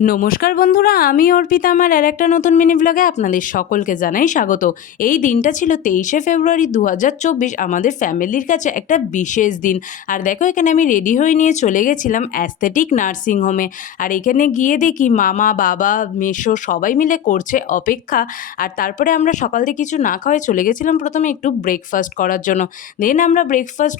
নমস্কার বন্ধুরা, আমি অর্পিতা। আমার আর একটা নতুন মিনি ব্লগে আপনাদের সকলকে জানাই স্বাগত। এই দিনটা ছিল 23শে ফেব্রুয়ারি 2024, আমাদের ফ্যামিলির কাছে একটা বিশেষ দিন। আর দেখো, এখানে আমি রেডি হয়ে নিয়ে চলে গেছিলাম অ্যাস্থেটিক নার্সিংহোমে। আর এখানে গিয়ে দেখি মামা, বাবা, মেসো সবাই মিলে করছে অপেক্ষা। আর তারপরে আমরা সকাল থেকে কিছু না খাওয়াই চলে গেছিলাম প্রথমে একটু ব্রেকফাস্ট করার জন্য। দেন আমরা ব্রেকফাস্ট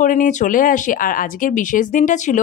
করে নিয়ে চলে আসি। আর আজকের বিশেষ দিনটা ছিল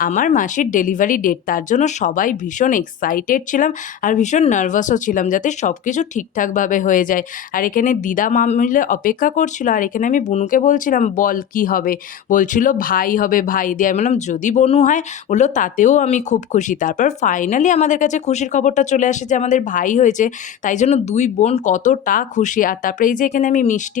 আমার মাসির ডেলিভারি ডেট। তার জন্য সবাই ভীষণ এক্সাইটেড ছিলাম আর ভীষণ নার্ভাসও ছিলাম যাতে সব কিছু ঠিকঠাকভাবে হয়ে যায়। আর এখানে দিদা মা মিলে অপেক্ষা করছিল। আর এখানে আমি বনুকে বলছিলাম, বল কি হবে? বলছিল ভাই হবে, ভাই দিয়ে। আমি বললাম যদি বনু হয়, বললো তাতেও আমি খুব খুশি। তারপর ফাইনালি আমাদের কাছে খুশির খবরটা চলে আসে যে আমাদের ভাই হয়েছে। তাই জন্য দুই বোন কতটা খুশি। আর তারপরে এই যে এখানে আমি মিষ্টি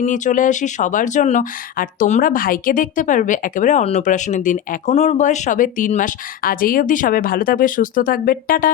নিয়ে চলে আসি সবার জন্য। আর তোমরা ভাইকে দেখতে পারবে একেবারে অন্নপ্রাশনের দিন। এখন ওর বয়স সবে 3 মাস। আজ এই অবধি। সবাই ভালো থাকবে, সুস্থ থাকবে, টাটা।